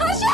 హర్ష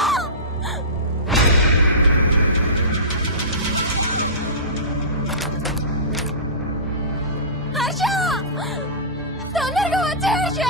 హర్ష తొందరగా వచ్చే హర్ష.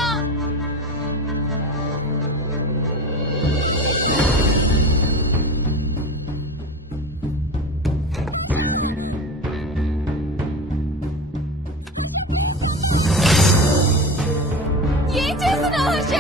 ఏం చేస్తున్నావు హర్ష?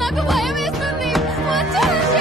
నాకు భయం వేస్తుంది. వచ్చే హర్ష.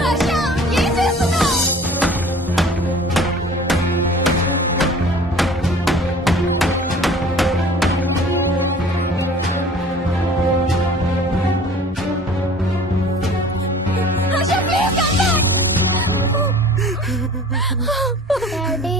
హర్ష ఏం చేస్తున్నావు? Harsha please come back. Daddy,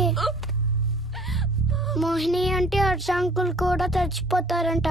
Mohini అంటే హర్ష అంకుల్ కూడా చచ్చిపోతారంట.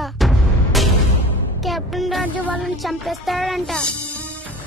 కెప్టెన్ రాజు వాళ్ళని చంపేస్తాడంట.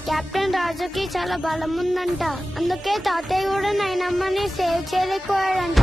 కెప్టెన్ రాజుకి చాలా బలం ఉందంట. అందుకే తాతయ్య కూడా నాయనమ్మని సేవ్ చేయలేకపోయాడంట.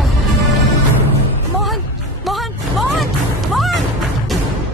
మోహన్ మోహన్ మోహన్ మోహన్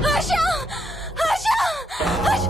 హర్ష హర్ష హర్ష.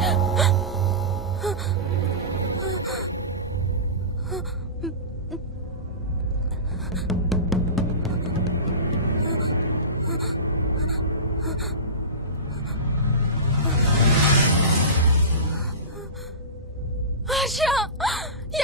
హర్ష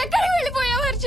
ఎక్కడికి వెళ్ళిపోయావు హర్ష?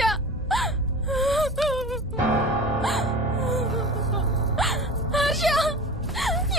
హర్ష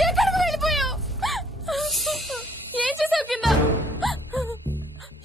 ఎక్కడికి వెళ్ళిపోయావు? ఏం చేసావు కింద?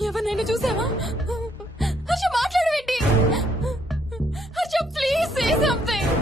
ఎవరినైనా చూసావా? హర్ష మాట్లాడవేంటి? Harsha please say something.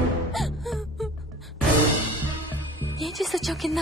ఏం చేసొచ్చావు కింద?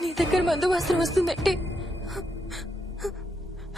నీ దగ్గర మందు వాసన వస్తుందంటే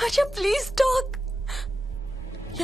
హర్ష ప్లీజ్ టాక్.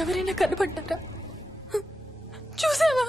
ఎవరైనా కనపడ్డారా? చూసావా?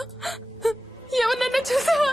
ఎవరినైనా చూసావా?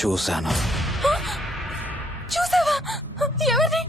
చూశాను. చూసావా? ఎవరిని?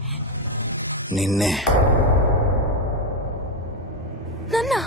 నిన్నే. నన్నా?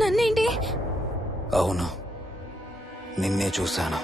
నన్నేంటి? అవును, నిన్నే చూశాను.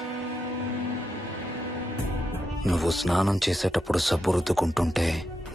నువ్వు స్నానం చేసేటప్పుడు సబ్బు రుద్దుకుంటుంటే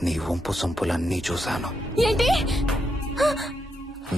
నీ వంపు సొంపులన్నీ చూశాను. ఏంటి?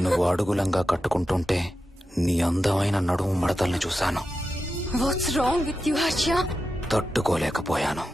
నువ్వు అడుగులంగా కట్టుకుంటుంటే నీ అందమైన నడుము మడతల్ని చూశాను. What's wrong with you Harsha? తట్టుకోలేకపోయాను,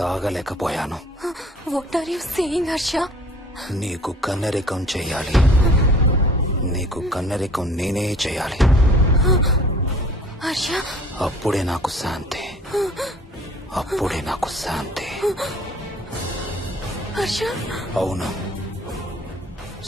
తాగలేకపోయాను. What are you saying Harsha? నీకు కన్నరికం చెయ్యాలి. నీకు కన్నరికం నేనే చేయాలి. హర్ష అప్పుడే నాకు శాంతి. అప్పుడే నాకు శాంతి. హర్ష అవును,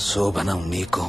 శోభనం నీకు,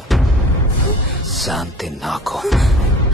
శాంతి నాకు.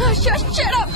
Harsha shut up.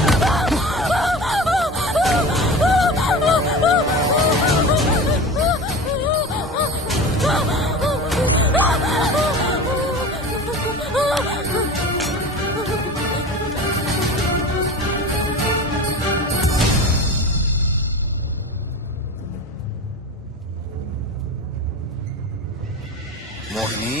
మోహిని,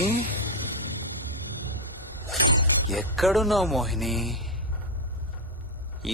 ఎక్కడున్నావు మోహిని?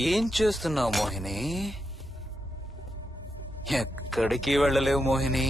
ఏం చేస్తున్నావు మోహిని? ఎక్కడికి వెళ్ళలేవు మోహిని.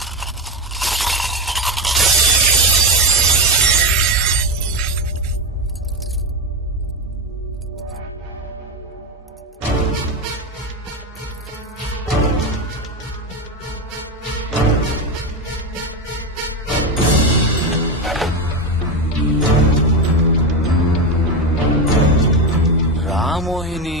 మోహిని,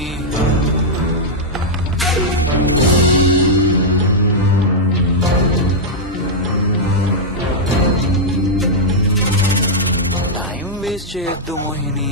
టైం వేస్ట్ చేయొద్దు మోహిని.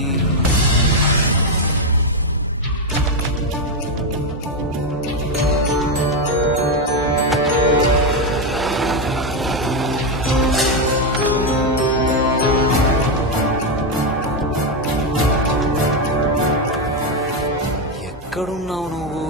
ఎక్కడున్నావు నువ్వు?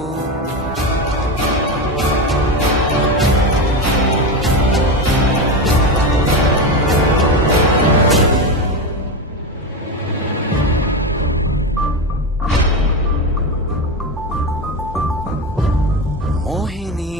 మోహిని,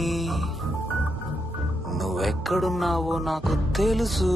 నువ్వెక్కడున్నావో నాకు తెలుసు.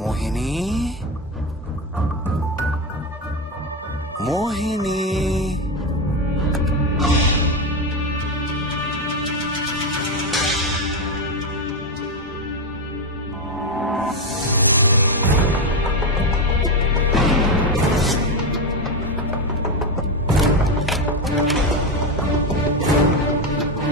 మోహిని, మోహిని,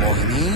మోహిని,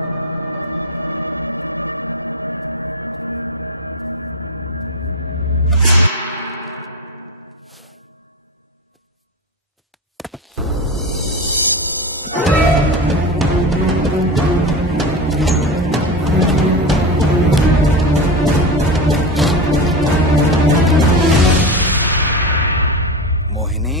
మోహిని,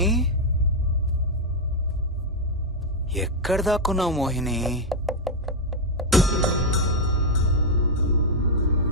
ఎక్కడ దాక్కున్నావు మోహిని?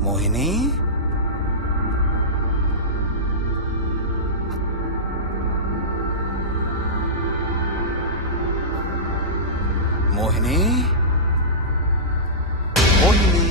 మోహిని, మోహిని, మోహిని,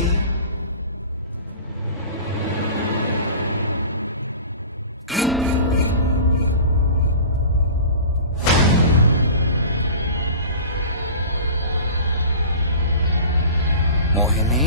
మోహిని,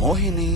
మోహిని,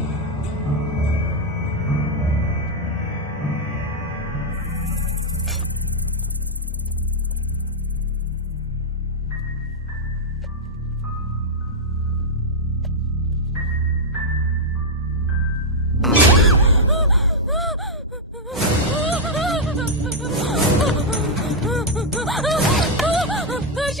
హర్ష,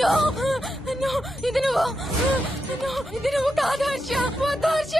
no, no, ఇది నువ్వు, no, ఇది నువ్వు కాదు హర్ష, వద్దు హర్ష,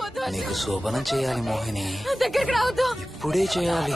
వద్దు హర్ష. నీకు శోభనం చేయాలి మోహిని. దగ్గరికి రావద్దు. ఇప్పుడే చేయాలి.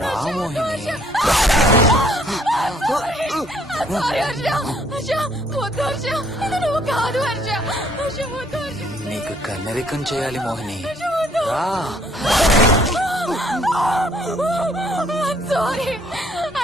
రా మోహిని. సారీ హర్ష, హర్ష, వద్దు హర్ష, ఇది నువ్వు కాదు హర్ష, హర్ష, వద్దు హర్ష. నీకు కన్నరికం చేయాలి మోహిని. రా.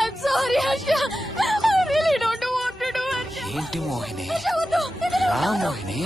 I'm sorry Harsha, I really don't want to do it. ఏంటి మోహిని? హర్ష, వద్దు. రా Mohini.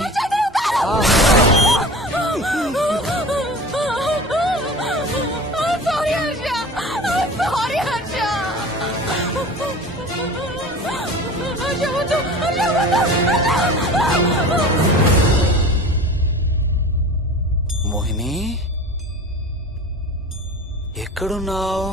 I'm sorry Harsha, I'm sorry Harsha. Harsha, వద్దు, హర్ష, వద్దు, హర్ష. మోహిని, ఎక్కడున్నావు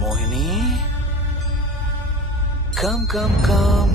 Mohini? Come come come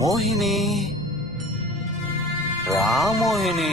Mohini, రా మోహిని.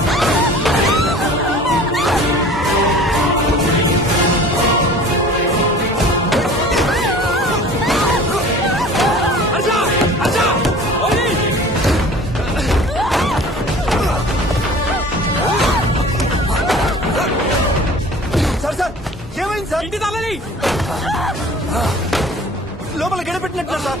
లోపల గడపెట్టినట్లు సార్.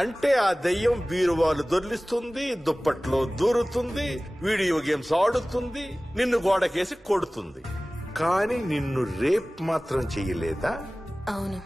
అంటే ఆ దెయ్యం బీరువాలు దొర్లిస్తుంది, దుప్పట్లో దూరుతుంది, వీడియో గేమ్స్ ఆడుతుంది, నిన్ను గోడకేసి కొడుతుంది. కానీ నిన్ను రేప్ మాత్రం చెయ్యలేదా? అవును.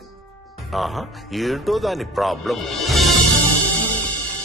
ఆహా, ఏంటో దాని ప్రాబ్లం.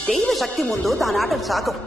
దైవ శక్తి ముందు దానాటలు సాగం.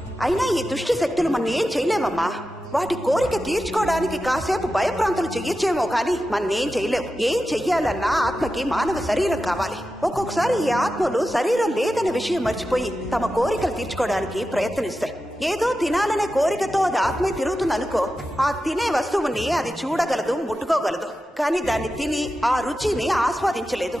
అయినా ఈ దుష్ట శక్తులు మన ఏం చేయలేమమ్మా. వాటి కోరిక తీర్చుకోవడానికి కాసేపు భయప్రాంతులు చెయ్యొచ్చేమో కానీ మన్నేం చేయలేవు. ఏం చెయ్యాలన్నా ఆత్మకి మానవ శరీరం కావాలి. ఒక్కొక్కసారి ఈ ఆత్మలు శరీరం లేదన్న విషయం మర్చిపోయి తమ కోరికలు తీర్చుకోవడానికి ప్రయత్నిస్తాయి. ఏదో తినాలనే కోరికతో అది ఆత్మే తిరుగుతుందనుకో, ఆ తినే వస్తువుని అది చూడగలదు, ముట్టుకోగలదు. కానీ దాన్ని తిని ఆ రుచిని ఆస్వాదించలేదు.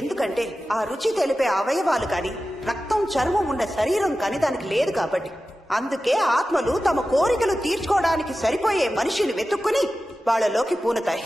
ఎందుకంటే ఆ రుచి తెలిపే అవయవాలు కాని, రక్తం చర్మం ఉన్న శరీరం కాని దానికి లేదు కాబట్టి. అందుకే ఆత్మలు తమ కోరికలు తీర్చుకోవడానికి సరిపోయే మనిషిని వెతుక్కుని వాళ్ళలోకి పూనుతాయి.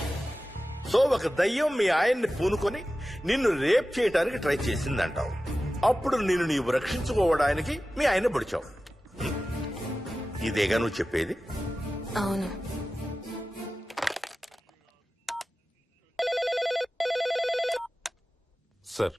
సో ఒక దయ్యం మీ ఆయన్ని పూనుకొని నిన్ను రేప్ చేయడానికి ట్రై చేసిందంటావు. అప్పుడు నిన్ను నీవు రక్షించుకోవడానికి మీ ఆయన పొడిచావు. ఇదేగా నువ్వు చెప్పేది? అవును. సార్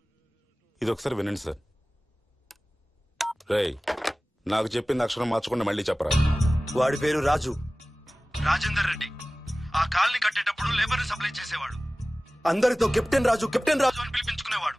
ఇది ఒకసారి వినండి సార్. రేయ్, నాకు చెప్పింది అక్షరం మార్చకుండా మళ్ళీ చెప్పరా. వాడి పేరు రాజు, రాజేందర్ రెడ్డి. ఆ కాలనీ కట్టేటప్పుడు లేబర్ సప్లై చేసేవాడు. అందరితో కెప్టెన్ రాజు కెప్టెన్ రాజు అని పిలిపించుకునేవాడు.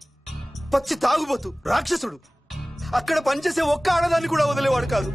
పచ్చి తాగుబోతు, రాక్షసుడు. అక్కడ పనిచేసే ఒక్క ఆడదాన్ని కూడా వదిలేవాడు కాదు.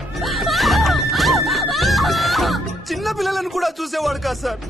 చిన్న పిల్లలను కూడా చూసేవాడు కాదు సార్.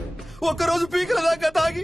ఒక్కరోజు పీకల దాకా తాగి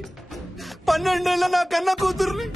12 ఏళ్ల నా కన్న కూతుర్ని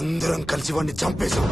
అందరం కలిసి వాడిని చంపేశాం.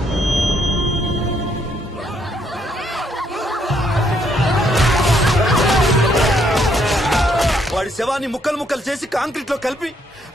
వాడి శవాన్ని ముక్కలు ముక్కలు చేసి కాంక్రీట్ లో కలిపి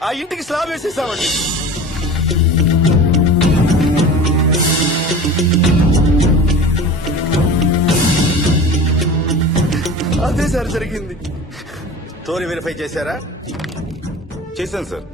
ఆ ఇంటికి స్లాబ్ వేసేసామండి. అదే సార్ జరిగింది. స్టోరీ వెరిఫై చేశారా? చేశాను సార్.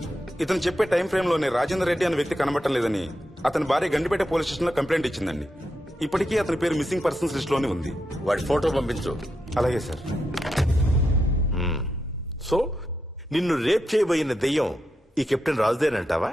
ఇతను చెప్పే టైం ఫ్రేమ్ లోనే రాజేందర్ రెడ్డి అనే వ్యక్తి కనబడటం లేదని అతని భార్య గండిపేట పోలీస్ స్టేషన్ లో కంప్లైంట్ ఇచ్చిందండి. ఇప్పటికీ అతని పేరు మిస్సింగ్ పర్సన్స్ లిస్ట్ లోనే ఉంది. వాడి ఫోటో పంపించు. అలాగే సార్. సో నిన్ను రేప్ చేయబోయిన దెయ్యం ఈ కెప్టెన్ రాజుదేనంటావా?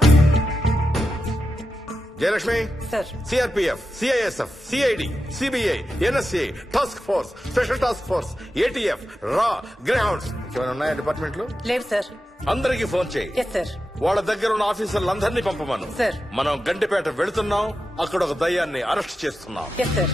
Jayalakshmi, sir. CRPF, CISF, CID, CBI, NSA, task force, special task force, ATF, రా, గ్రేహౌండ్స్ ఏమైనా ఉన్నాయా డిపార్ట్మెంట్ లో? లేదు సార్. అందరికీ ఫోన్ చేయి. Yes sir. వాళ్ళ దగ్గర ఉన్న ఆఫీసర్లందరినీ పంపమను. సార్. మనం గంటిపేట వెళుతున్నాం. అక్కడ ఒక దయ్యాన్ని అరెస్ట్ చేస్తున్నాం. Yes sir.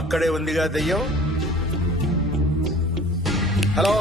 అక్కడే ఉందిగా దెయ్యం. హలో,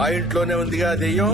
ఆ ఇంట్లోనే ఉందిగా దెయ్యం?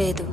లేదు.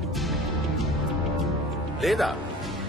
లేదా?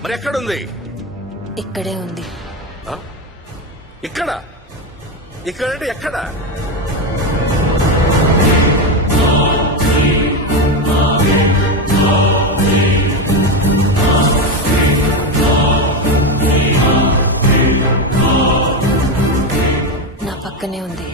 మరి ఎక్కడుంది? ఇక్కడే ఉంది. ఆ? ఇక్కడ? ఇక్కడంటే ఎక్కడ? నా పక్కనే ఉంది.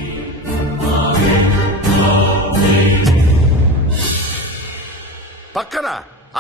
పక్కన?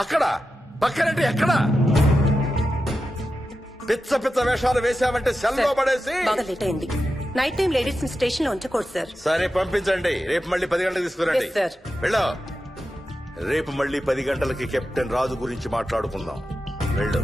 అక్కడ? పక్కనంటే ఎక్కడ? పిచ్చ పిచ్చ వేషాలు వేశామంటే సెల్లో పడేసి. బాగా లేట్ అయింది. నైట్ టైం లేడీస్ స్టేషన్ లో ఉంచకూడదు సార్. సరే పంపించండి. రేపు మళ్ళీ 10 గంటలకు తీసుకురండి. Yes, sir. వెళ్ళు. రేపు మళ్ళీ 10 గంటలకి కెప్టెన్ రాజు గురించి మాట్లాడుకుందాం. వెళ్ళు.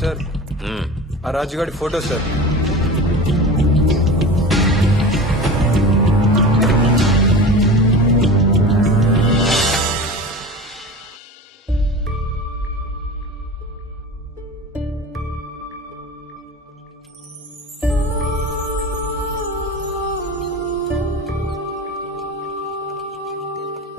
సార్, ఆ రాజుగాడి ఫోటో సార్.